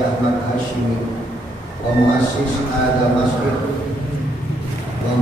Syekh Ahmad Hashimi wa muassis hadal masjid wa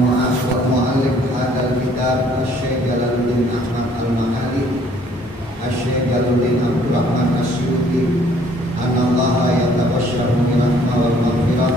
mu'allif hadal kitab Syekh Jalaluddin Ahmad Al-Mahali Syekh Jalaluddin Abdul Rahman Asyuti anallaha yatabashsharu bil rahmah wal maghfirah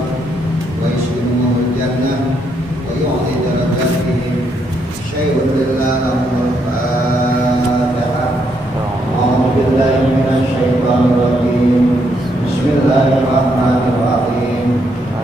wa yaslumu jannah wa yu'ti darajatihim syai'un lillahi A'udzu billahi minasy syaithanir rajim. Bismillahirrahmanirrahim.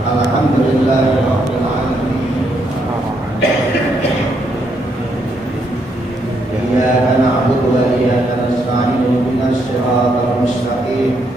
Alhamdulillahirabbil alamin. Iyyaka na'budu wa iyyaka nasta'in ihdinas siratal mustaqim.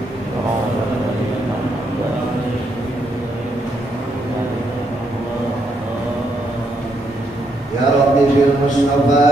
Ya Rabbi bil Mustafa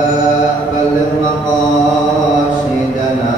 balligh maqasidana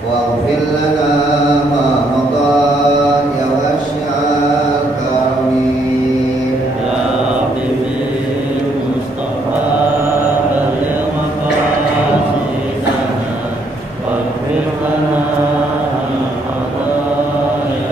waghfir lana ma madha ya wasi'al karami. Ya Rabbi bil Mustafa balligh maqasidana waghfir lana ma madha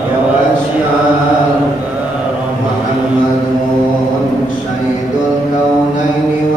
ya wasi'al karami. Muhammadun sayyidul kaunaini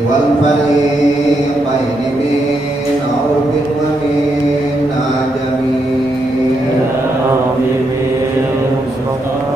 wal fariqaini min urfin wa min ajami. Ya Rabbi bil Mustafa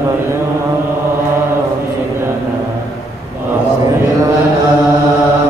balligh maqasidana waghfir lana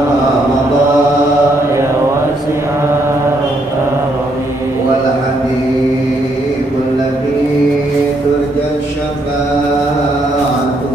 ma madha ya wasi'al karami. Wal habibul ladzi turja syafa'atuhu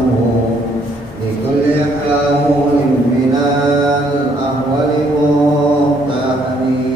li kulli haulin minal ahwali muqtahami.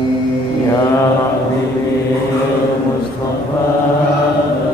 Ya Rabbi bil Mustafa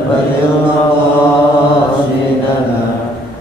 balligh maqasidana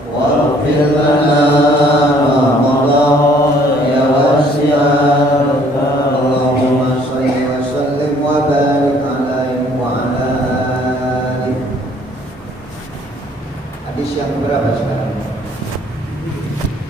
waghfir lana ma madha ya wasi'al karam. Allahumma shalli wa sallim wa barik alaihi wa ala alihi. Hadis yang berapa sekarang?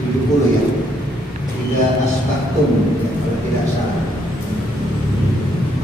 70 ya. Tiga asbaktum kalau tidak salah.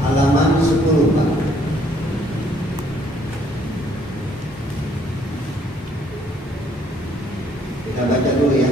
Halaman 10 Pak. Kita baca dulu ya.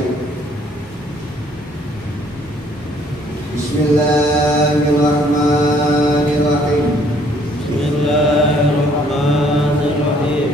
Bismillahirrahmanirrahim. Bismillahirrahmanirrahim.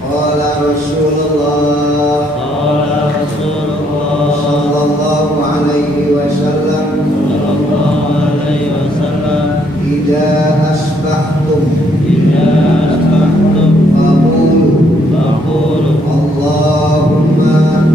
Qala Rasulullah sallallahu alaihi wasallam idza asbahtum faqulu Allahumma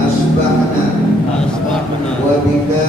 asbahna wa bika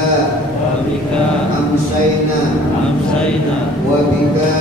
amsayna wa bika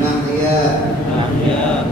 nahya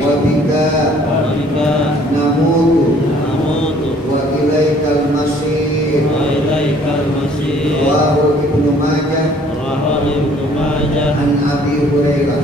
wa bika namutu wa ilaikal masir. Rawahu Ibnu Majah an Abi Hurairah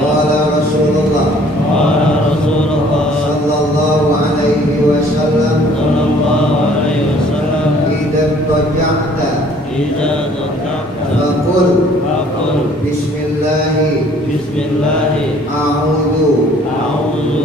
qala Rasulullah sallallahu alaihi wasallam idza taja'ta faqul bismillahi a'udzu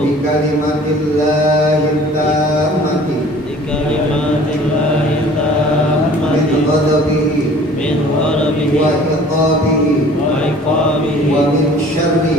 bi kalimatillahi tammati min ghadabihi wa iqabihi wa min syarri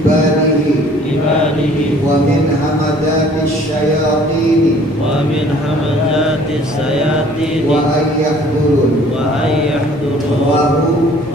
ibadihi wa min hamadatis syayatin wa ayyahdurun.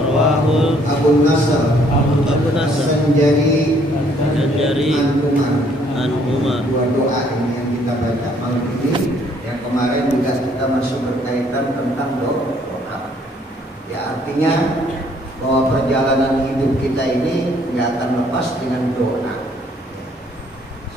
Rawahu Abu Nasr Sanjari an Umar. Dua doa ini yang kita baca malam ini. Yang kemarin juga kita masih berkaitan tentang doa. Ya artinya bahwa perjalanan hidup kita ini nggak akan lepas dengan doa.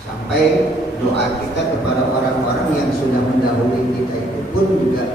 Sampai doa kita kepada orang-orang yang sudah mendahului kita itu pun juga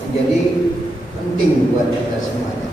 menjadi penting buat kita semuanya.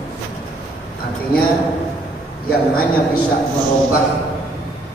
Artinya yang hanya bisa merubah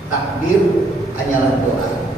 takdir hanyalah doa.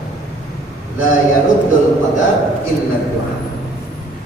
La yaruddul qadar illa doa.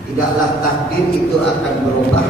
Tidaklah takdir itu akan berubah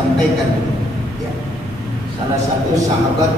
sampaikan. Ya. Salah satu sahabat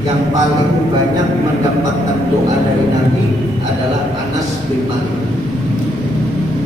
yang paling banyak mendapatkan doa dari Nabi adalah Anas bin Malik.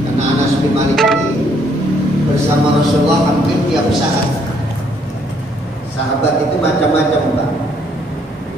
Karena Anas bin Malik ini bersama Rasulullah hampir tiap saat. Sahabat itu macam-macam, Pak.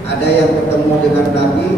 Ada yang ketemu dengan Nabi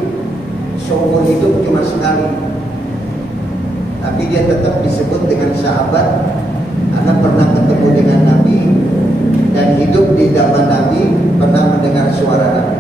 seumur hidup cuma sekali, tapi dia tetap disebut dengan sahabat karena pernah ketemu dengan Nabi dan hidup di zaman Nabi, pernah mendengar suara Nabi.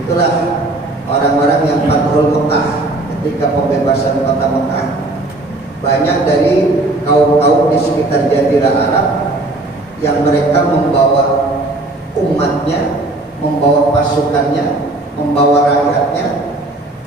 Itulah orang-orang yang Fathul Mekah, ketika pembebasan kota Mekah. Banyak dari kaum-kaum di sekitar Jazirah Arab yang mereka membawa umatnya, membawa pasukannya, membawa rakyatnya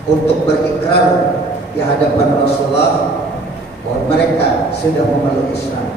untuk berikrar di hadapan Rasulullah bahwa mereka sudah memeluk Islam,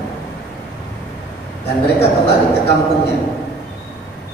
dan mereka kembali ke kampungnya.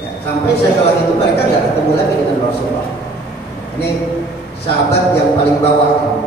Ya, sampai setelah itu mereka tidak ketemu lagi dengan Rasulullah. Ini sahabat yang paling bawah.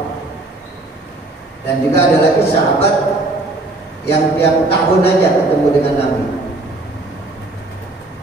Dan juga ada lagi sahabat yang tiap tahun aja ketemu dengan Nabi.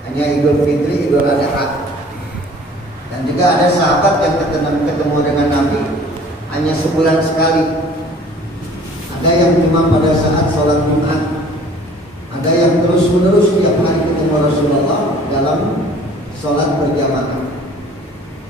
Hanya Idul Fitri, Idul Adha. Dan juga ada sahabat yang ketemu dengan Nabi hanya sebulan sekali. Ada yang cuma pada saat sholat Jumat. Ada yang terus-menerus tiap hari ketemu Rasulullah dalam sholat berjamaah.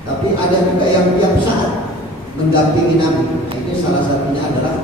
Tapi ada juga yang tiap saat mendampingi Nabi. Nah, ini salah satunya adalah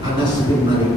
Anas bin Malik.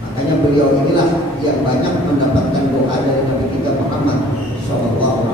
Makanya beliau inilah yang banyak mendapatkan doa dari Nabi kita Muhammad SAW.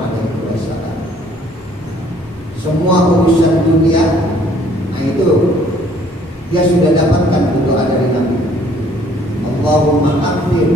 Semua urusan dunia, nah itu dia sudah dapatkan doa dari Nabi. Allahumma aqdir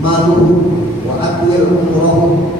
malu wa aqwil umroh.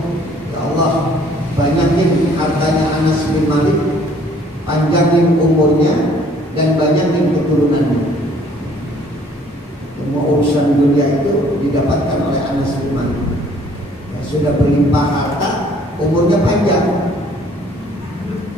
Ya Allah, banyakin hartanya Anas bin Malik, panjangin umurnya, dan banyakin keturunannya. Semua urusan dunia itu didapatkan oleh Anas bin Malik. Ya, sudah berlimpah harta, umurnya panjang.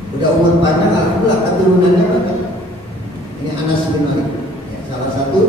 Udah umur panjang, alhamdulillah keturunannya banyak. Ini Anas bin Malik, ya, salah satu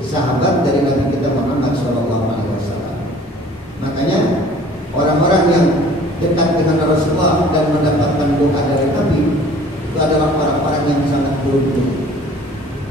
sahabat dari Nabi kita Muhammad SAW. Makanya orang-orang yang dekat dengan Rasulullah dan mendapatkan doa dari Nabi itu adalah orang-orang yang sangat beruntung.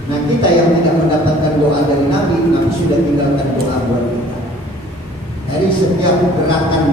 Nah, kita yang tidak mendapatkan doa dari Nabi sudah tinggalkan doa buat kita. Dari setiap gerakan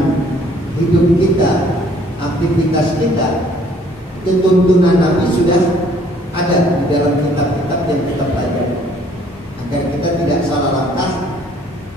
hidup kita, aktivitas kita, tuntunan Nabi sudah ada di dalam kitab-kitab yang kita pelajari, agar kita tidak salah langkah,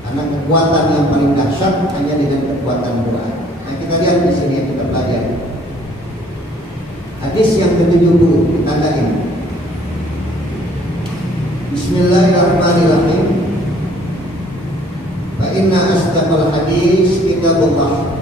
karena kekuatan yang paling dahsyat hanya dengan kekuatan doa. Nah, kita lihat di sini yang kita pelajari. Hadis yang ke-70 ditandain. Bismillahirrahmanirrahim. Fa inna asdaqal hadis kitabullah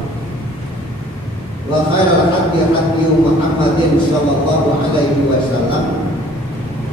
wa khairal hadi hadi Muhammadin sallallahu alaihi wasallam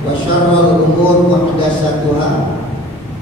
wa syarrul umur muhdatsatuha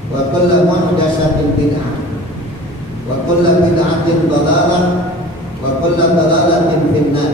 wa kullu muhdatsatin bid'ah wa kullu bid'atin dhalalah wa kullu dhalalatin finnar.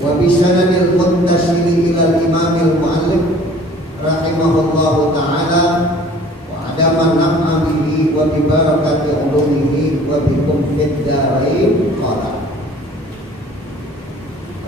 Wa bisanadil muntasili ilal imamil muallif rahimahullahu ta'ala wa adaman naf'a bihi wa bibarakati ulumihi wa bikum fid darain qala.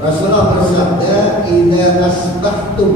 Rasulullah bersabda, idza asbahtum,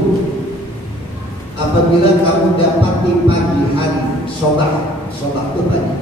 apabila kamu dapati pagi hari, sobah itu pagi.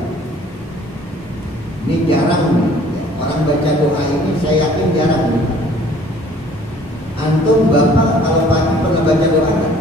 Ini jarang nih, orang baca doa ini saya yakin jarang nih. Antum bapak kalau pagi pernah baca doa kan?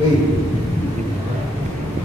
Wih,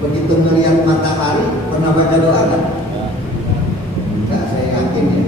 begitu melihat matahari pernah baca doa kan? Enggak, saya yakin ya.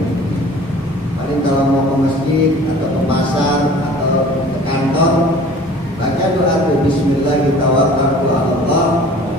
Paling kalau mau ke masjid atau ke pasar atau ke kantor, baca doa tuh Bismillahirrahmanirrahim,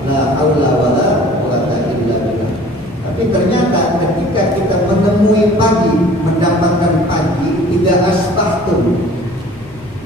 la haula wala quwwata illa billah. Tapi ternyata ketika kita menemui pagi, mendapatkan pagi, tidak asbahtum.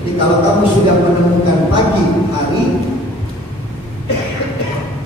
Jadi kalau kamu sudah menemukan pagi hari,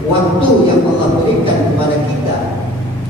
waktu yang Allah berikan kepada kita,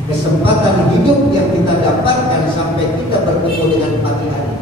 kesempatan hidup yang kita dapatkan sampai kita bertemu dengan pagi hari.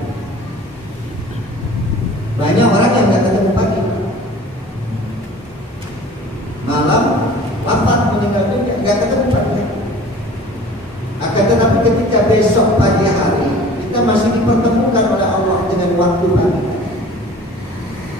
Banyak orang yang tidak ketemu pagi, malam wafat meninggal dunia. waktu pagi.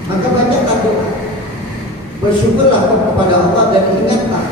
Maka bacalah doa, bersyukurlah kepada Allah dan ingatlah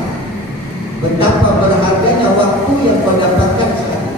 betapa berharganya waktu yang kau dapatkan sekarang.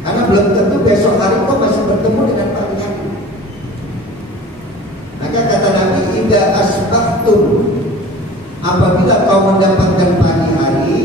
Karena belum tentu besok hari kau masih bertemu dengan pagi hari. Maka kata Nabi, idza asbahtum, apabila kau mendapatkan pagi hari,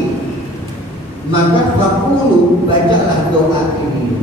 maka faqulu, bacalah doa ini.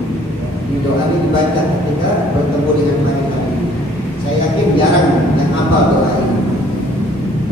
Ini doa ini dibaca ketika bertemu dengan pagi hari. Saya yakin jarang yang hafal doa ini.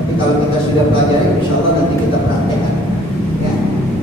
Tapi kalau kita sudah pelajari, insya Allah nanti kita praktekkan. Ya,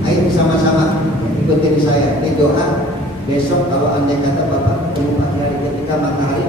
ayo sama-sama ikutin saya. Ini doa besok kalau andai kata Bapak ketemu pagi hari ketika matahari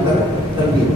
terbit.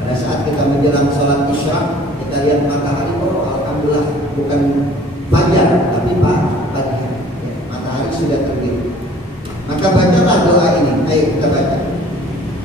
Pada saat kita menjelang sholat isya, kita lihat matahari, oh alhamdulillah bukan fajar tapi pagi hari. Ya, matahari sudah terbit. Maka bacalah doa ini. Ayo kita baca.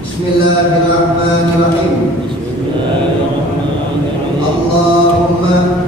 Bismillahirrahmanirrahim. Allahumma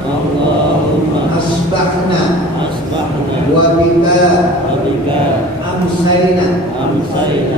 asbahna wa bika amsayna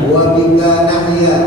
wa bika nahya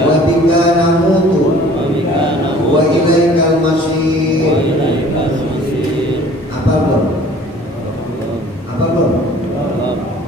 wa bika namutu wa ilaikal masir. Apa belum?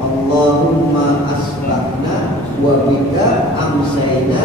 Allahumma asbahna wa bika amsayna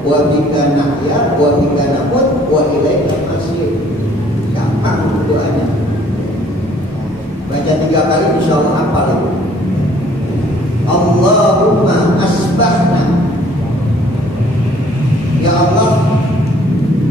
wa bika nahya wa bika namut wa ilaikal masir. Gampang doanya. Baca 3 kali insyaallah hafal itu. Allahumma asbahna, ya Allah,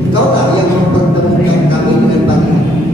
Engkaulah yang mempertemukan kami dengan pagi hari.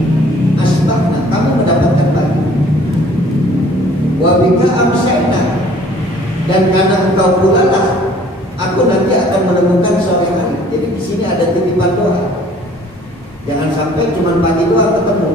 Asbahna, kami mendapatkan pagi. Wa bika amsayna, dan karena Engkau pula lah aku nanti akan menemukan sore hari. Jadi di sini ada titipan doa. Jangan sampai cuma pagi doa ketemu.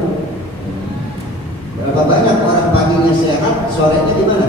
Berapa banyak orang paginya sehat, sorenya di mana?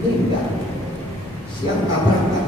Enggak. Siang tabrakan.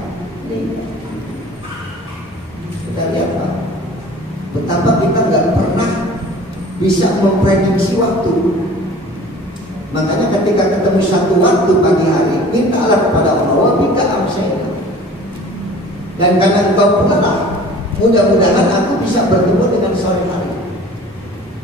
Kita lihat Pak, betapa kita nggak pernah bisa memprediksi waktu. Makanya ketika ketemu satu waktu pagi hari, mintalah kepada Allah, wa bika amsayna. Dan karena Engkau pula lah, mudah-mudahan aku bisa bertemu dengan sore hari.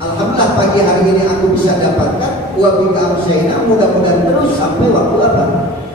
Alhamdulillah pagi hari ini aku bisa dapatkan, wa bika amsayna, mudah-mudahan terus sampai waktu apa?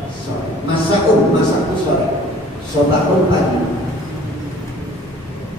Sore. Masaku sore. Sobahul pagi.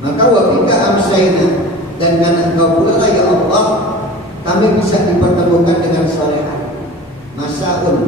Maka wa bika amsayna, dan karena Engkau pula lah ya Allah, kami bisa dipertemukan dengan sore hari. Masaun.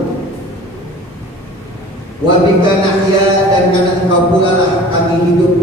Wa bika nahya, dan karena Engkau pula lah kami hidup.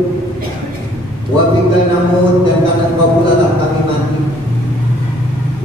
Wa bika namut, dan karena Engkau pula lah kami mati.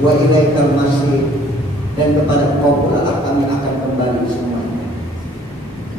Wa ilaikal masir, dan kepada Engkau pula lah kami akan kembali semuanya.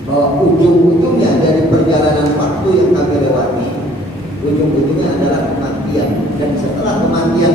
Bahwa ujung-ujungnya dari perjalanan waktu yang kami lewati, ujung-ujungnya adalah kematian. Dan setelah kematian,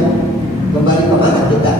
kembali kemana kita?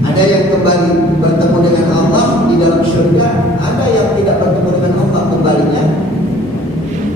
Ada yang kembali bertemu dengan Allah di dalam surga, ada yang tidak bertemu dengan Allah, kembalinya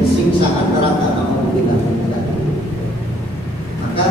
kesiksaan neraka. Alhamdulillah. Maka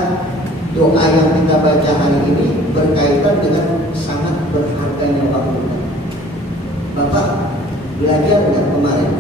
doa yang kita baca hari ini berkaitan dengan sangat berharganya waktu. Bapak belajar nggak kemarin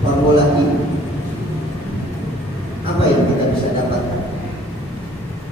formula I? Apa yang kita bisa dapatkan?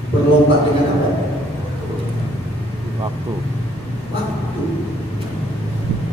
Berlomba dengan apa? Waktu.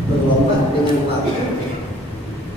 Berlomba dengan waktu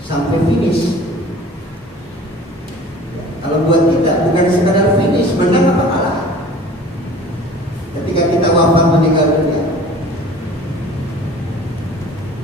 sampai finish. Kalau buat kita bukan sekadar finish, menang apa kalah. Ketika kita wafat meninggal dunia,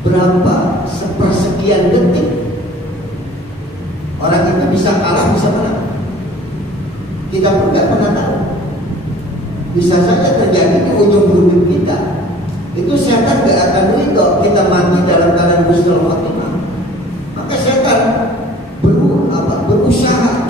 berapa sepersekian detik orang itu bisa kalah, bisa menang. Kita pun nggak pernah tahu. Bisa saja terjadi di ujung hidup kita. Itu setan gak akan ridho kita mati dalam keadaan husnul khotimah. Maka setan berusaha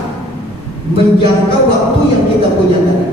menjangkau waktu yang kita punya tadi.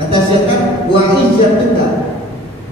Kata setan, wa izzatika,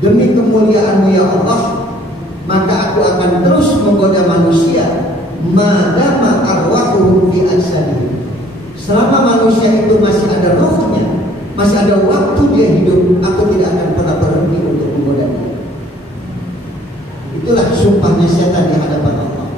demi kemuliaan-Mu ya Allah, maka aku akan terus menggoda manusia madama arwahuhum fi ajsadihim. Selama manusia itu masih ada ruhnya, masih ada waktu dia hidup, aku tidak akan pernah berhenti untuk Itulah sumpahnya setan di hadapan Allah.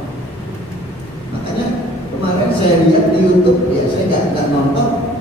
Makanya kemarin saya lihat di YouTube, ya saya nggak nonton.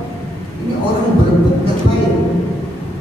Ini orang berebut ngapain?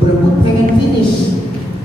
Berebut pengen finish,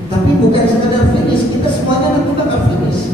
tapi bukan sekedar finish. Kita semuanya nanti bakal finish.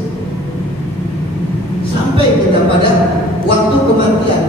Sampai kita pada waktu kematian.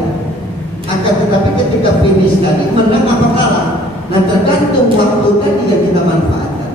Akan tetapi ketika finish tadi menang apa kalah? Nah tergantung waktu tadi yang kita manfaatkan.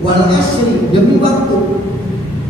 Wal asri demi waktu,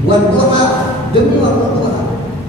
wal duha demi waktu duha,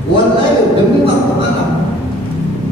wal lail demi waktu malam.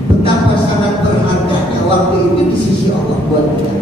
Betapa sangat berharganya waktu itu di sisi Allah buat kita.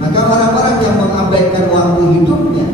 Maka orang-orang yang mengabaikan waktu hidupnya,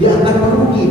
dia akan merugi.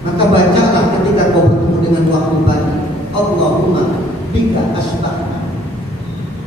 Maka bacalah ketika kau bertemu dengan waktu pagi, Allahumma bika asbahna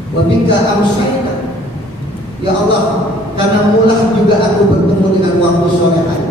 wa bika amsayna. Ya Allah, karena mulah juga aku bertemu dengan waktu sore hari.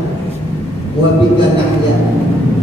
Wa bika nahya,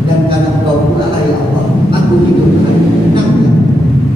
dan karena kau pula ya Allah aku hidup hari. Nahya,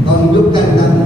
kau hidupkan kami,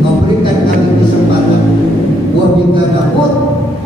kau berikan kami kesempatan. Wa bika namut,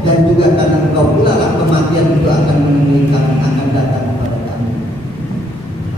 dan juga karena kau pula lah kematian itu akan menemui kami, akan datang kepada kami.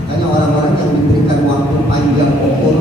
Makanya orang-orang yang diberikan waktu panjang umur,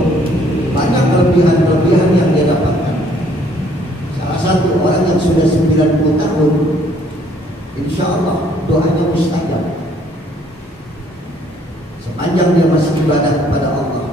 banyak kelebihan-kelebihan yang dia dapatkan. Salah satu orang yang sudah 90 tahun, insya Allah doanya mustajab. Sepanjang dia masih ibadah kepada Allah.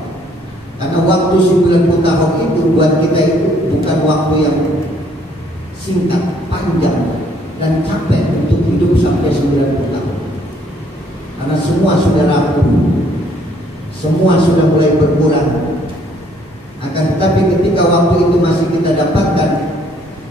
Karena waktu 90 tahun itu buat kita itu bukan waktu yang singkat, panjang, dan capek untuk hidup sampai 90 tahun. Karena semua sudah rapuh, semua sudah mulai berkurang. Akan tetapi ketika waktu itu masih kita dapatkan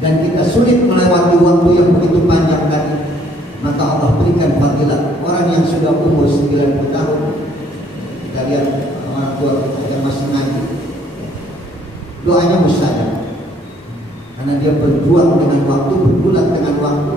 dan kita sulit melewati waktu yang begitu panjang tadi, maka Allah berikan fadilah. Orang yang sudah umur 90 tahun, kita lihat orang tua kita yang masih ngaji, doanya mustajab. Karena dia berjuang dengan waktu, bergulat dengan waktu,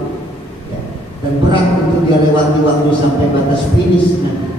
ya, dan berat untuk dia lewati waktu sampai batas finish nanti.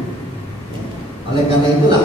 Ya. Oleh karena itulah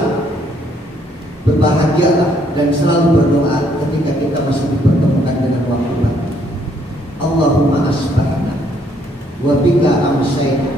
berbahagialah dan selalu berdoa ketika kita masih dipertemukan dengan waktu pagi. Allahumma asbahna wa bika amsayna,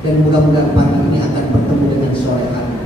dan mudah-mudahan pagi ini akan bertemu dengan sore hari.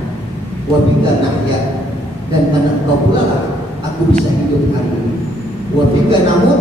Wa bika nahya, dan karena Engkau pula lah aku bisa hidup hari ini. Wa bika namut,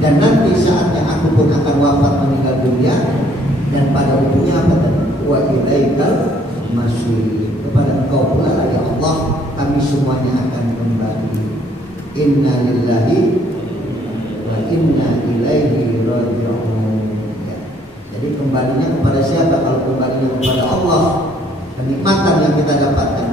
dan nanti saatnya aku pun akan wafat meninggal dunia, dan pada ujungnya apa tadi? Wa ilaikal masih, kepada Engkau pula ya Allah kami semuanya akan kembali. Inna lillahi wa inna ilaihi raji'un. Ya. Jadi kembalinya kepada siapa? Kalau kembalinya kepada Allah, kenikmatan yang kita dapatkan.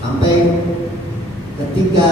Sampai ketika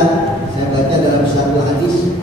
saya baca dalam satu hadis,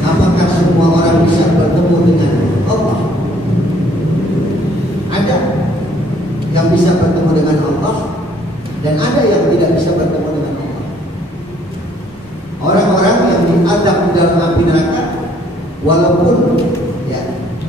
apakah semua orang bisa bertemu dengan Allah? Ada yang bisa bertemu dengan Allah, dan ada yang tidak bisa bertemu dengan Allah. Orang-orang yang diadab di dalam api neraka, walaupun ya,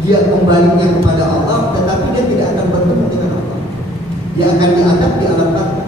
dia kembalinya kepada Allah, tetapi dia tidak akan bertemu dengan Allah. Dia akan diadab di alam barzakh.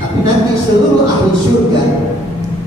Tapi nanti seluruh ahli surga,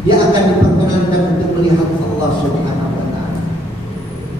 dia akan diperkenankan untuk melihat Allah Subhanahu wa ta'ala.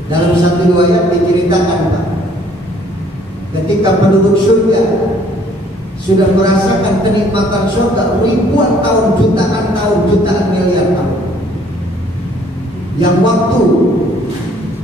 Dalam satu riwayat diceritakan, Pak, ketika penduduk surga sudah merasakan kenikmatan surga ribuan tahun, jutaan miliar tahun, yang waktu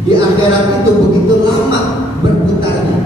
di akhirat itu begitu lama berputarnya,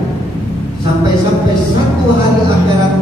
sampai-sampai satu hari akhirat,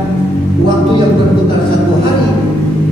waktu yang berputar satu hari,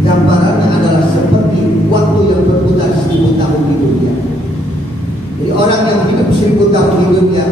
gambarannya adalah seperti waktu yang berputar 1000 tahun di dunia. Jadi orang yang hidup 1000 tahun di dunia,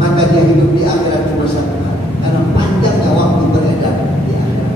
maka dia hidup di akhirat cuma satu hari, karena panjangnya waktu beredar di akhirat.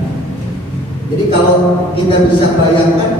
Jadi kalau kita bisa bayangkan,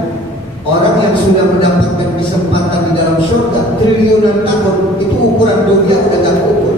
orang yang sudah mendapatkan kesempatan di dalam surga triliunan tahun, itu ukuran dunia udah gak ukur.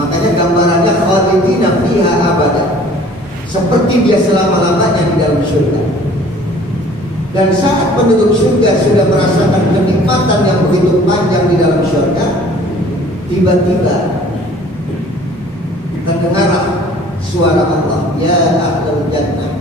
Makanya gambarannya khalidina fiha abada, seperti dia selama-lamanya di dalam surga. Dan saat penduduk surga sudah merasakan kenikmatan yang begitu panjang di dalam surga, tiba-tiba terdengarlah suara Allah, ya ahlul jannah,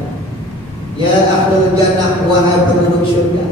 ya ahlul jannah, wahai penduduk surga,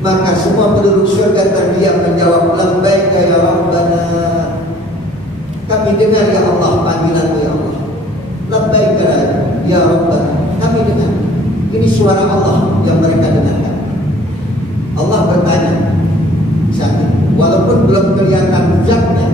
Maka semua penduduk surga terdiam menjawab, labbaika ya Rabbana. Kami dengar ya Allah panggilan-Mu ya Allah. Labbaika ya Rabbana. Kami dengar. Ini suara Allah yang mereka dengarkan. Allah bertanya, walaupun belum kelihatan zatnya,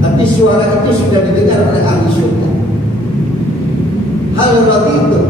tapi suara itu sudah didengar oleh ahli surga. Hal raditu.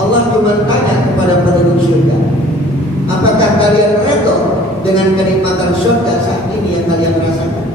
Allah cuma tanya kepada penduduk surga, apakah kalian redha dengan kenikmatan surga saat ini yang kalian rasakan?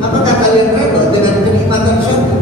Apakah kalian redha dengan kenikmatan surga?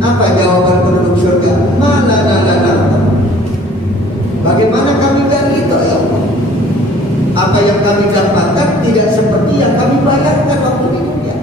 Apa jawaban penduduk surga? Bagaimana kami gak ridho ya Allah? Apa yang kami dapatkan tidak seperti yang kami bayangkan waktu di dunia.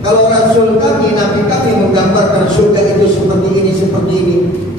Kalau Rasul kami, Nabi kami menggambarkan surga itu seperti ini,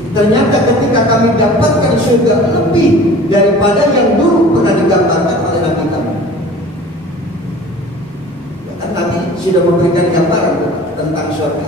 ternyata ketika kami dapatkan surga lebih daripada yang dulu pernah digambarkan oleh Nabi kami. Bahkan kami sudah memberikan gambaran tentang surga.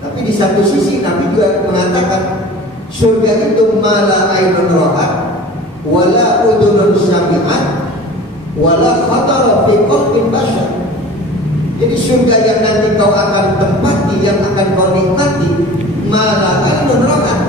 Tapi di satu sisi Nabi juga mengatakan surga itu mala ainun ra'at wala udhunun sami'at wala khatara fi qalbin bashar. Jadi surga yang nanti kau akan tempati, yang akan kau nikmati, mala ainun ra'at,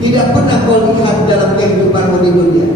tidak pernah kau lihat dalam kehidupanmu di dunia.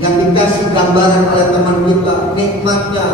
Yang dikasih gambaran oleh teman kita, nikmatnya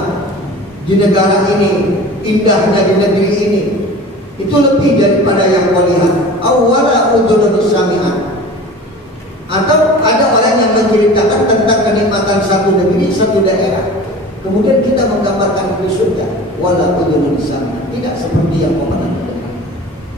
di negara ini, indahnya di negeri ini, itu lebih daripada yang kau lihat. Awwala udhunun sami'at. Atau ada orang yang menceritakan tentang kenikmatan satu negeri, satu daerah, kemudian kita menggambarkan di surga. Wala udhunun sami'at. Tidak seperti yang kau pernah dengar.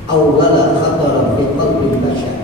Awwala khatara fi qalbin bashar.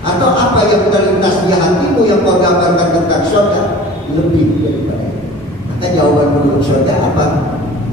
Atau apa yang terlintas di hatimu yang kau gambarkan tentang surga lebih daripada itu. Maka jawaban penduduk surga apa?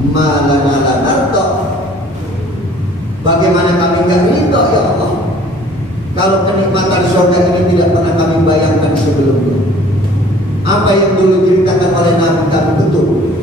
Ma lana la narda. Bagaimana kami gak ridho ya Allah kalau kenikmatan surga ini tidak pernah kami bayangkan sebelumnya. Apa yang dulu diceritakan oleh Nabi kami betul.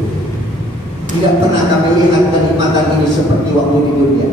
Tidak pernah kami lihat kenikmatan ini seperti waktu di dunia.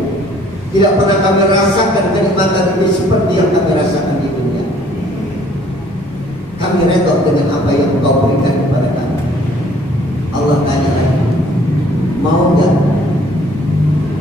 Tidak pernah kami rasakan kenikmatan ini seperti yang kami rasakan di dunia. Kami ridho dengan apa yang Kau berikan kepada kami. Allah tanya lagi, mau gak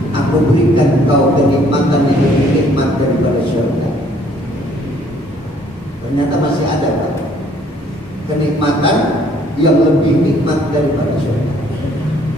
aku berikan kau kenikmatan yang lebih nikmat daripada surga? Ternyata masih ada Pak, kenikmatan yang lebih nikmat daripada surga.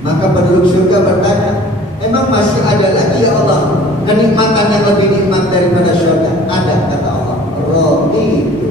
Maka penduduk surga bertanya, memang masih ada lagi ya Allah kenikmatan yang lebih nikmat daripada surga? Ada, kata Allah. Raditu.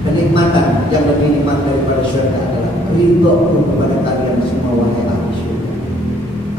Kenikmatan yang lebih nikmat daripada surga adalah ridho kepada kalian semua wahai ahli surga.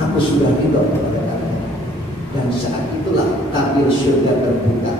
Aku sudah ridho kepada kalian. Dan saat itulah tabir surga terbuka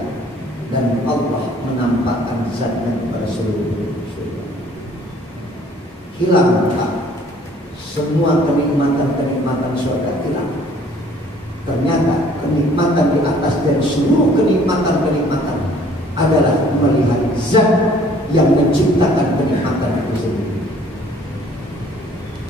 dan Allah menampakkan zatnya kepada seluruh surga. Hilang tak semua kenikmatan surga hilang. Ternyata kenikmatan di atas dan seluruh kenikmatan adalah melihat zat yang menciptakan kenikmatan itu sendiri.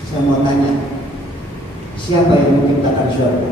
Saya mau tanya, siapa yang menciptakan surga?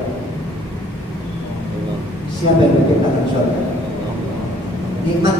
Siapa yang menciptakan surga? Nikmat.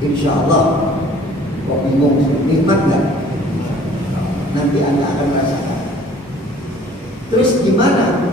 Insya Allah. Kok bingung? Nikmat gak? Nanti Anda akan merasakan. Terus gimana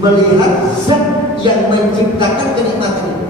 melihat zat yang menciptakan kenikmatan itu?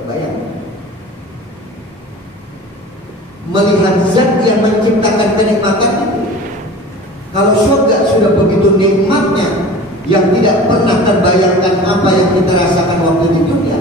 Kebayang? Melihat zat yang menciptakan kenikmatan itu. Kalau surga sudah begitu nikmatnya yang tidak pernah terbayangkan apa yang kita rasakan waktu di dunia,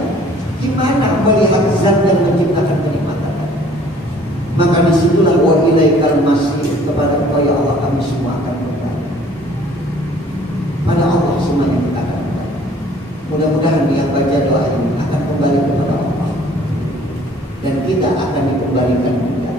gimana melihat zat yang menciptakan kenikmatan? Maka disitulah wa ilaikal masir, kepada Engkau ya Allah kami semua akan kembali. Pada Allah semuanya kita akan kembali. Mudah-mudahan yang baca doa ini akan kembali kepada Allah, dan kita akan dikembalikan juga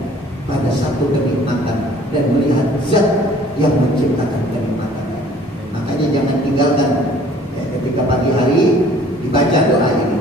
pada satu kenikmatan dan melihat zat yang menciptakan kenikmatan. Makanya jangan tinggalkan ya, ketika pagi hari dibaca doa ini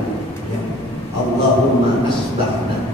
ya. Allahumma asbahna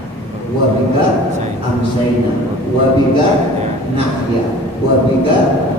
wa bika amsayna wa bika nahya wa bika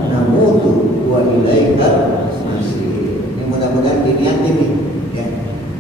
namutu wa ilaikal masir. niatin nih, ya.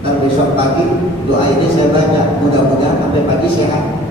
Ntar besok pagi doa ini saya baca, mudah-mudahan sampai pagi sehat.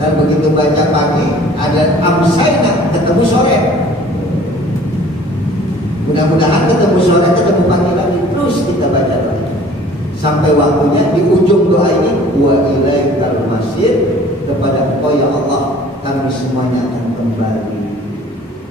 Dan begitu baca pagi ada amsayna, ketemu sore. Mudah-mudahan ketemu sore, ketemu pagi lagi. Terus kita baca doa sampai waktunya di ujung doa ini wa ilaikal masir, kepada Engkau ya Allah kami semuanya akan kembali.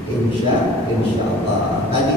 Insya Allah. Tadi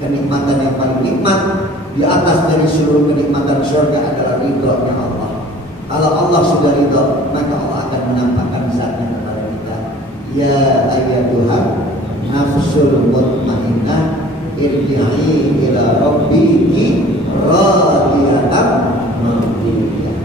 kenikmatan yang paling nikmat di atas dari seluruh kenikmatan surga adalah ridhonya Allah. Kalau Allah sudah ridho, maka Allah akan menampakkan zatnya kepada kita. Ya ayyatuhan nafsul mutmainnah irji'i ila rabbiki radiyatan mardiyah.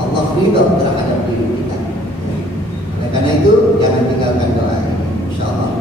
Allah ridho terhadap diri kita. Oleh karena itu jangan tinggalkan doa ini, insyaallah.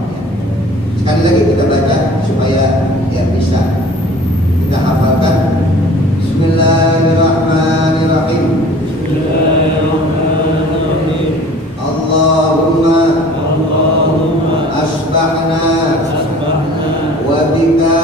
Sekali lagi kita baca supaya ya bisa kita hafalkan. Bismillahirrahmanirrahim. Allahumma asbahna wa bika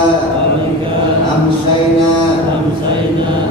amsayna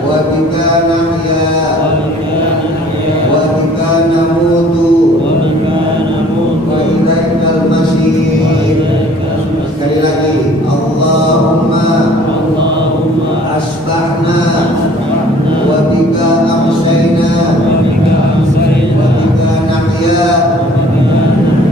wa bika nahya wa bika namutu wa ilaikal masir. Sekali lagi, Allahumma asbahna wa bika amsayna wa bika nahya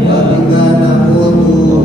wa bika namutu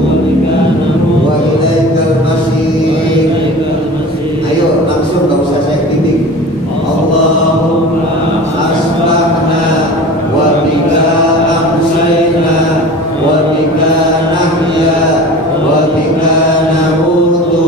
wa ilaikal masir. Ayo langsung, gak usah saya bimbing. Allahumma asbahna wa bika amsayna wa bika nahya wa bika namutu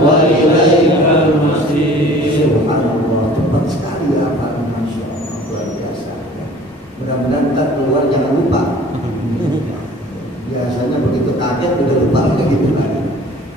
wa ilaikal masir. Subhanallah, cepat sekali ya Pak. Masya Allah, luar biasa. Mudah-mudahan ntar keluar jangan lupa. Biasanya begitu kaget udah lupa lagi gitu lagi.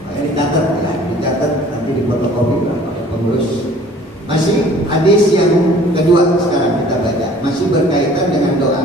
Makanya dicatat ya, dicatat nanti di fotokopi oleh pengurus. Masih hadis yang kedua sekarang kita baca, masih berkaitan dengan doa.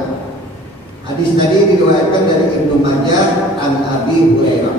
Hadis tadi diriwayatkan dari Ibnu Majah an Abi Hurairah.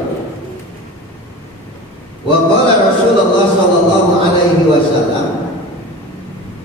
Wa qala Rasulullah sallallahu alaihi wasallam,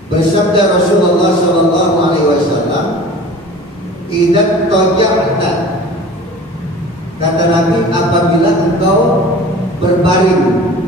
bersabda Rasulullah sallallahu alaihi wasallam, idza taja'ta, kata Nabi, apabila engkau berbaring,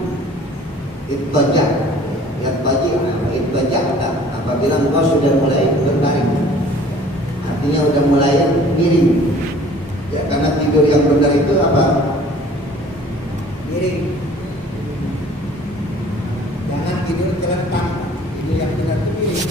ittaja', ittaja', apabila engkau sudah mulai berbaring, artinya udah mulai miring. Ya, karena tidur yang benar itu apa? Miring. Jangan tidur terlentang. Tidur yang benar itu miring.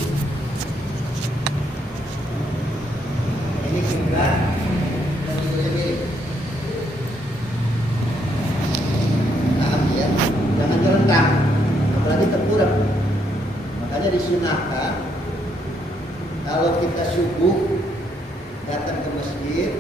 Ini kiblat dan tidurnya miring. Paham ya? Jangan terlentang, apalagi terkurang. Makanya disunahkan kalau kita subuh datang ke masjid,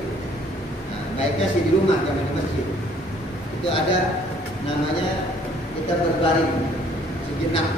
nah, baiknya sih di rumah, jangan di masjid. Itu ada namanya kita berbaring sejenak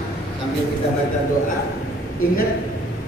sambil kita baca doa. Ingat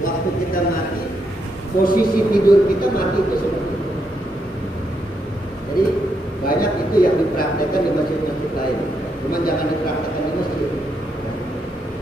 waktu kita mati, posisi tidur kita mati itu seperti itu. Jadi banyak itu yang dipraktekkan di masjid-masjid lain, cuman jangan dipraktekkan di masjid.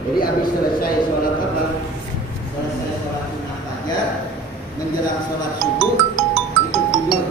Jadi habis selesai sholat apa? Selesai sholat sunnah fajar, menjelang sholat subuh itu tidur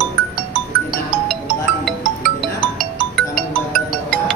sejenak, berbaring sejenak sambil baca doa.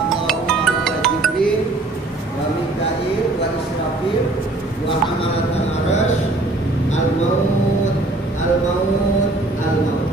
Allahumma rabba Jibril wa Mikail wa Israfil wa hamalatal arasy al-maut al-maut al-maut.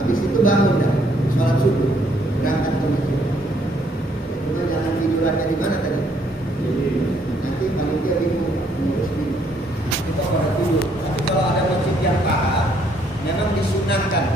Habis itu bangun dah sholat subuh, berangkat ke masjid. Cuma jangan tidurannya di mana tadi? Nanti panitia bingung mengurus ini. Kita pada tidur. Tapi kalau ada masjid yang paham, memang disunahkan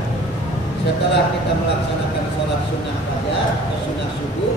setelah kita melaksanakan sholat sunnah fajar atau sunnah subuh,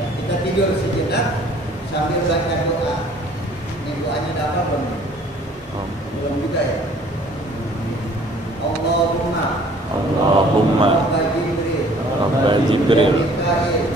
ya, kita tidur sejenak sambil baca doa. Ini doanya dapat belum? Belum juga ya. Allahumma Rabba Jibril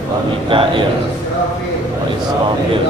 wa Mikail wa Israfil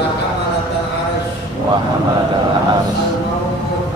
wa hamalatal arasy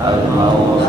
al-maut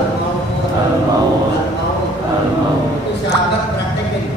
al-maut al-maut. Itu sahabat praktek ini.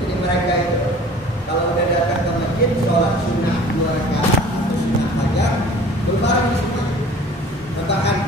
Jadi mereka itu kalau udah datang ke masjid sholat sunnah 2 rakaat atau sunnah fajar berbareng di rumah. Bahkan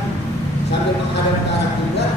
sambil menghadap ke arah kiblat,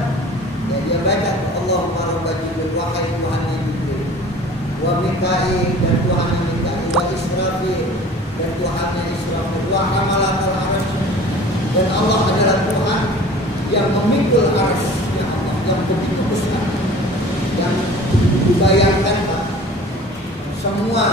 ya dia baca Allahumma rabba Jibril, wahai Tuhan Jibril, wa Mikail, dan Tuhan Mikail, wa Israfil, dan Tuhannya Israfil, wa hamalatul arsy, dan Allah adalah Tuhan yang memikul arsy-Nya Allah yang begitu besar, yang dibayangkan Pak, semua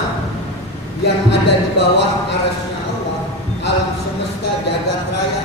yang ada di bawah arsy-Nya Allah, alam semesta, jagat raya,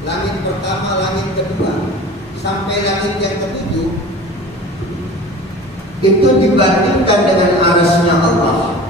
langit pertama, langit kedua, sampai langit yang ketujuh, itu dibandingkan dengan arsy-Nya Allah,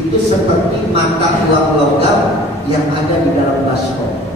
itu seperti mata uang logam yang ada di dalam baskom.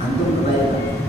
Antum kebayang?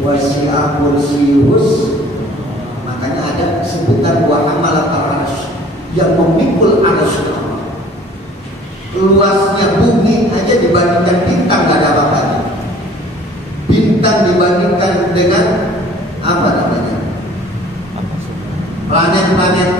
Wasi'a kursiyus, makanya ada sebutan wa hamalat arsy, yang memikul arsy Allah. Luasnya bumi aja dibandingkan bintang gak ada apa-apanya. Bintang dibandingkan dengan apa namanya? Planet-planet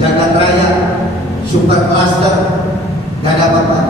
jagat raya, super cluster, gak ada apa-apa.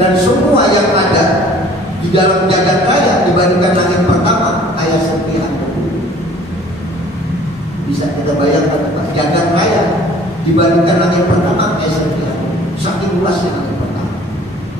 Dan semua yang ada di dalam jagat raya dibandingkan langit pertama ayat sekian. Bisa kita bayangkan Pak, jagat raya dibandingkan langit pertama ayat sekian. Saking luasnya langit pertama.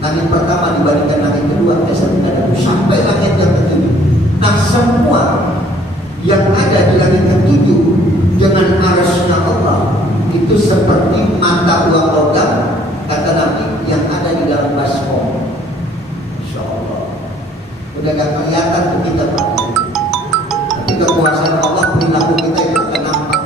Langit pertama dibandingkan langit kedua ayat sekian, sampai langit yang ketujuh. Nah semua yang ada di langit ketujuh dengan arsy-Nya Allah itu seperti mata uang logam, kata Nabi, yang ada di dalam baskom. Insya Allah udah gak kelihatan tuh kita Pak, tapi kekuasaan Allah, perilaku kita itu akan nampak.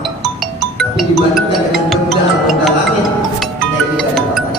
Tapi dibandingkan dengan benda langit, kita ini gak ada apa-apa.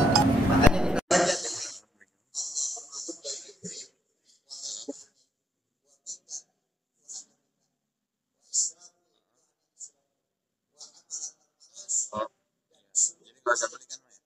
Makanya kita baca Oh, jadi nggak usah beli kan, Mas?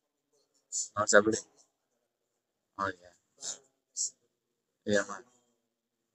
Nggak usah beli. Oh iya, iya Mas.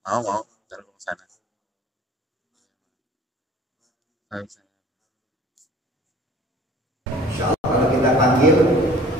Mau, ntar aku kesana. Nggak bisa. Insya Allah kalau kita panggil,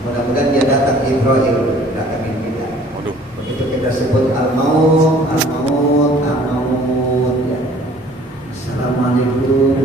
mudah-mudahan dia datang Ibrahim, datangin kita. Waduh. Begitu kita sebut al-maut, al-maut, al-maut, ya. Assalamualaikum.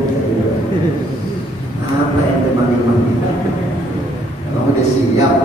Apa yang teman-teman kita? Memang udah siap.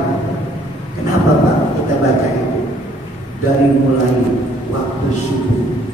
Kenapa Pak kita baca itu? Dari mulai waktu subuh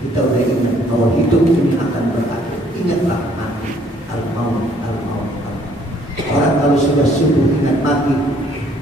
kita udah ingat bahwa hidup ini akan berakhir. Ingatlah mati, al-maut, al-maut, al-maut. Orang kalau sudah subuh ingat mati,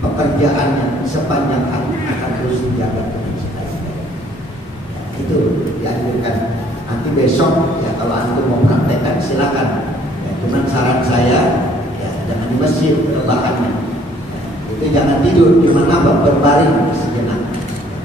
pekerjaannya sepanjang hari akan terus dijaga dengan sebaik-baiknya. Ya, itu dianjurkan. Nanti besok ya kalau antum mau praktekkan silakan. Ya, cuman saran saya ya jangan di masjid rebahannya. Ya, itu jangan tidur, cuman apa? Berbaring sejenak.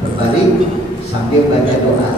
Berbaring sambil baca doa.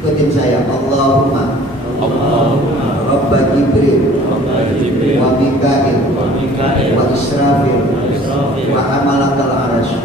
Ikutin saya. Allahumma Rabba Jibril wa Mikail wa Israfil wa hamalatal arsy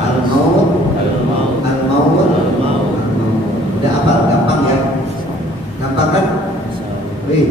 al-maut al-maut. Udah hafal? Gampang ya? Gampang kan? Wih.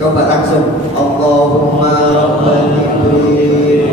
Coba langsung. Allahumma Rabba Jibril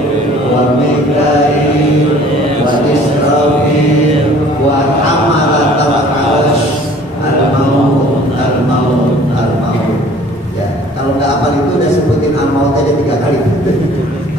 wa Mikail wa Israfil wa hamalatal arsy al-maut al-maut al-maut. Ya, kalau nggak hafal itu udah sebutin al-maut aja 3 kali.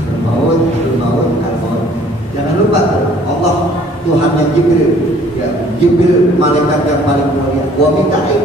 Al-maut, al-maut, al-maut. Jangan lupa Allah Tuhannya Jibril. Ya, Jibril malaikat yang paling mulia. Wa Mikail,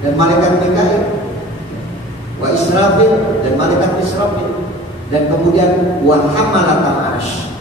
dan malaikat Mikail. Wa Israfil, dan malaikat Israfil. Dan kemudian wa hamalatal arsy.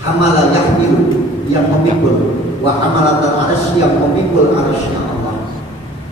Hamala yahmil, yang memikul. Wa hamalatal arsy, yang memikul arsy-Nya Allah.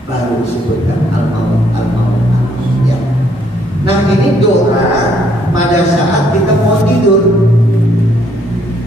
Baru disebutkan al-maut, al-maut, al-maut. Ya. Nah ini doa pada saat kita mau tidur.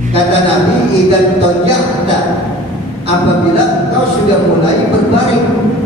Kata Nabi, idan tojahta, apabila kau sudah mulai berbaring,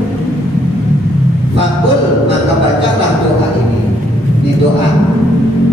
fakul, maka bacalah doa ini. Ini doa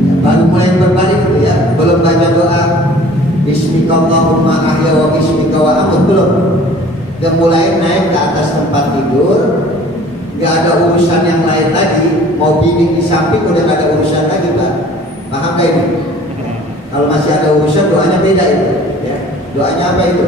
ya, baru mulai berbaring itu ya, belum baca doa Bismikallahumma ahya wa bismika wa amut, belum. Udah mulai naik ke atas tempat tidur, gak ada urusan yang lain lagi. Mau bini di samping udah gak ada urusan lagi Pak. doanya beda itu. Ya. Doanya apa itu?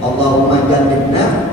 Allahumma jannibna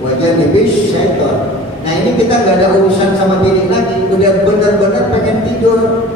wa jannibish syaitan. Nah ini kita nggak ada urusan sama bini lagi, udah benar-benar pengen tidur,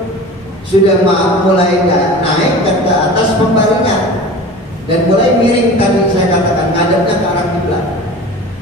sudah mulai naik ke atas pembaringan dan mulai miring tadi saya katakan ngadepnya ke arah kiblat,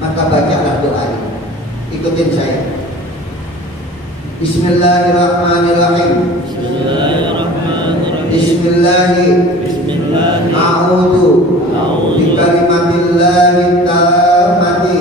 maka bacalah doa ini. Ikutin saya. Bismillahirrahmanirrahim. Bismillahirrahmanirrahim. A'udzu bikalimatillahi tammati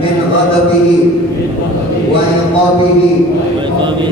min ghadabihi wa iqabihi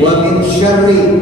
wa min syarri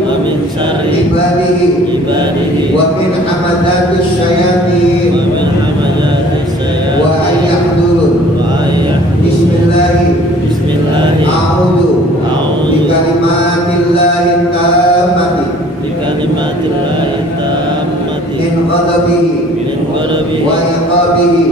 ibadihi wa min hamadatis syayatin wa ayyahdurun. Bismillahirrahmanirrahim. A'udzu bikalimatillahi tammati min ghadabihi wa iqabihi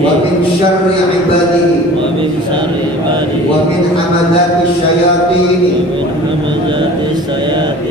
wa min syarri ibadihi wa min hamadatis syayatin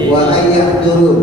wa ayyahdurun.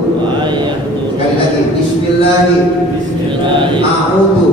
Sekali lagi. Bismillahirrahmanirrahim. A'udzu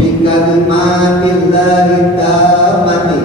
bikalimatillahi tammati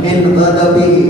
min ghadabihi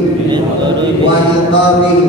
wa iqabihi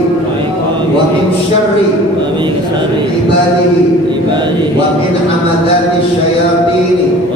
wa min syarri ibadihi wa min hamadatis syayatin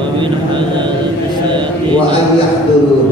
wa ayyahdurun.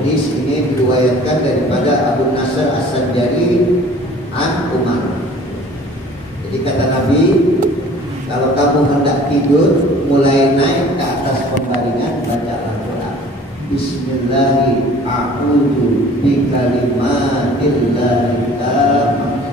Hadis ini diriwayatkan daripada Abu Nasr As-Sanjari an Umar. Jadi kata Nabi, kalau kamu hendak tidur, mulai naik ke atas pembaringan, baca Al-Quran. Bismillahirrahmanirrahim. A'udzu bikalimatillahi tammati.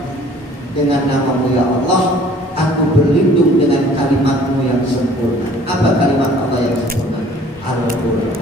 Dengan namamu ya Allah, aku berlindung dengan kalimatmu yang sempurna. Apa kalimat Allah yang sempurna? Al-Quran.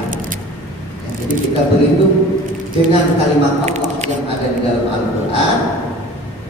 Ya, jadi kita berlindung dengan kalimat Allah yang ada di dalam Al-Quran.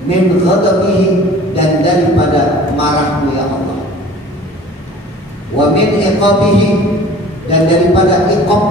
Min ghadabihi, dan daripada marahmu ya Allah. Wa min iqabihi, dan daripada iqab.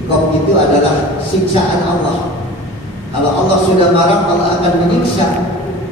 Iqab itu adalah siksaan Allah. Kalau Allah sudah marah, Allah akan menyiksa.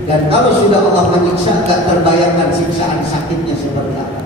Dan kalau sudah Allah menyiksa, gak terbayangkan siksaan sakitnya seperti apa.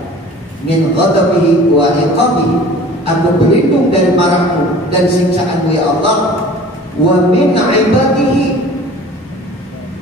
Min ghadabihi wa iqabihi, aku berlindung dari marahmu dan siksaanmu ya Allah. Wa min ibadihi,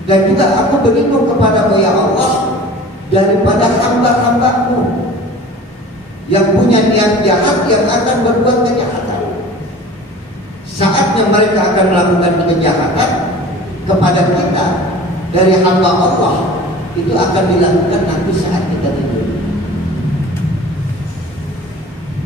dan juga aku berlindung kepadamu ya Allah daripada hamba-hambamu yang punya niat jahat, yang akan berbuat kejahatan. Saatnya mereka akan melakukan kejahatan kepada kita dari hamba Allah, itu akan dilakukan nanti saat kita tidur.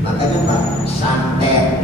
Makanya Pak, santet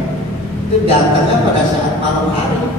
itu datangnya pada saat malam hari,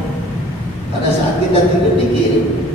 pada saat kita tidur dikirim.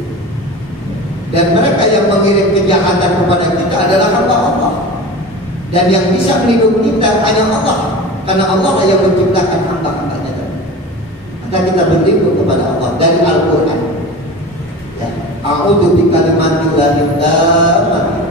Dan mereka yang mengirim kejahatan kepada kita adalah hamba Allah. Dan yang bisa melindungi kita hanya Allah, karena Allah yang menciptakan hamba-hambanya. Maka kita berlindung kepada Allah dari Al-Quran. Ya. A'udzu bikalimatillahi tammati.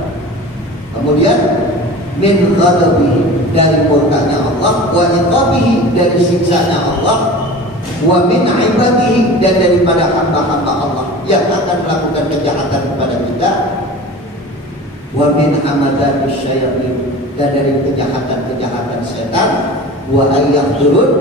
Kemudian min ghadabihi, dari murkanya Allah, wa iqabihi, dari siksanya Allah, wa min ibadihi, dan daripada hamba-hamba Allah yang akan melakukan kejahatan kepada kita, wa min hamadatis syayatin, dan dari kejahatan-kejahatan setan, wa ayyahdurun,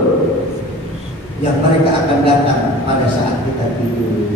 yang mereka akan datang pada saat kita tidur.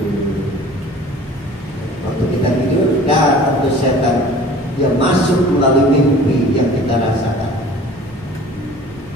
Waktu kita tidur, datang tuh setan, dia masuk melalui mimpi yang kita rasakan.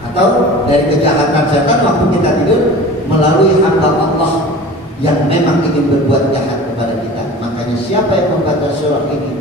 Atau dari kejahatan setan waktu kita tidur melalui hamba Allah yang memang ingin berbuat jahat kepada kita. Makanya siapa yang membaca surah ini,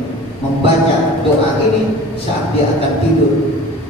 membaca doa ini saat dia akan tidur,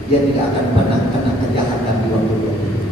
dia tidak akan pernah kena kejahatan di waktu dia tidur.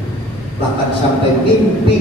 Bahkan sampai mimpi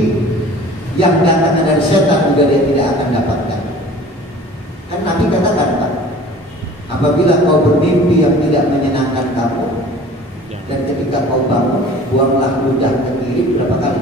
yang datang dari setan juga dia tidak akan dapatkan. Kan Nabi katakan, Pak, apabila kau bermimpi yang tidak menyenangkan kamu, dan ketika kau bangun, buanglah ludah ke kiri berapa kali?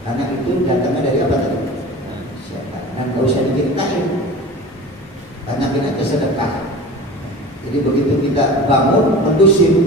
Karena itu datangnya dari apa tadi? Setan. Dan gak usah diceritain, karena kita sedekah. Jadi begitu kita bangun, mendusin,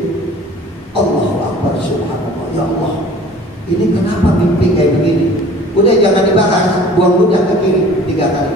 Allahu Akbar, subhanallah, ya Allah, ini kenapa mimpi kayak begini? Udah jangan dibahas, buang ludah ke kiri 3 kali.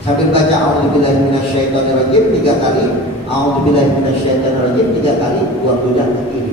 Sambil baca a'udzubillahi minasyaitonirrajim 3 kali, a'udzubillahi minasyaitonirrajim 3 kali, buang ludah ke kiri.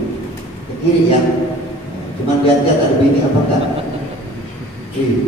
Ke kiri ya. Cuman lihat-lihat ada bini apa enggak? Kiri.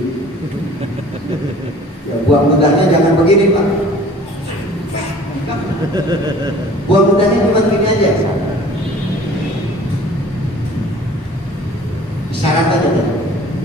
Ya buang ludahnya jangan begini, Pak. Buang ludahnya cuma gini aja. Syarat aja kan?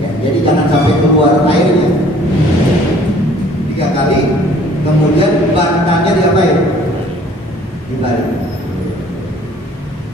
Ya, jadi jangan sampai keluar airnya 3 kali, kemudian bantalnya diapain? Dibalik.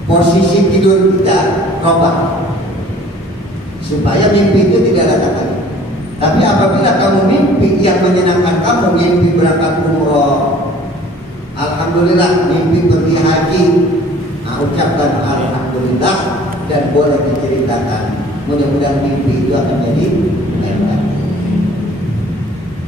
Posisi tidur kita robah supaya mimpi itu tidak datang lagi. Tapi apabila kamu mimpi yang menyenangkan kamu, mimpi berangkat umroh, alhamdulillah, mimpi pergi haji, ucapkan alhamdulillah dan boleh diceritakan. Mudah-mudahan mimpi itu akan jadi baik.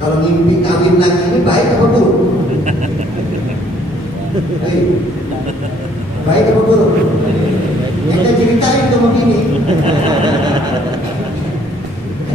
Kalau mimpi kawin lagi ini baik apa buruk? Baik apa buruk? Kita ceritain sama bini.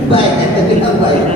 Baik, kita bilang baik.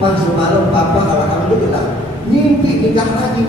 Mas semalam papa alhamdulillah mimpi nikah lagi.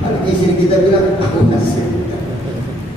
Kalau istri kita bilang aku masih.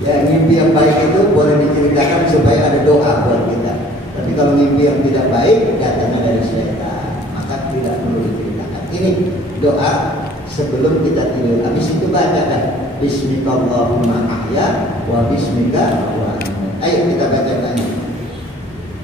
Ya mimpi yang baik itu boleh diceritakan supaya ada doa buat kita. Tapi kalau mimpi yang tidak baik datangnya dari syaitan, maka tidak perlu diceritakan. Ini doa sebelum kita tidur. Habis itu bacakan Bismillahirrahmanirrahim ahya wa bismika wa amut. Ayo kita bacakan.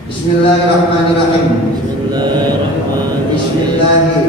Bismillahirrahmanirrahim. Bismillahirrahmanirrahim.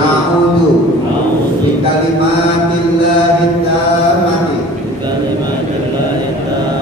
A'udzu bi kalimatillahi tammati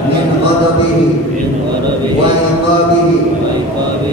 min ghadabihi wa iqabihi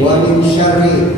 wa min syarri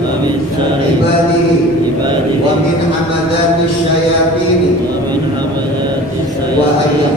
ibadihi wa min hamadati syayatin wa ayya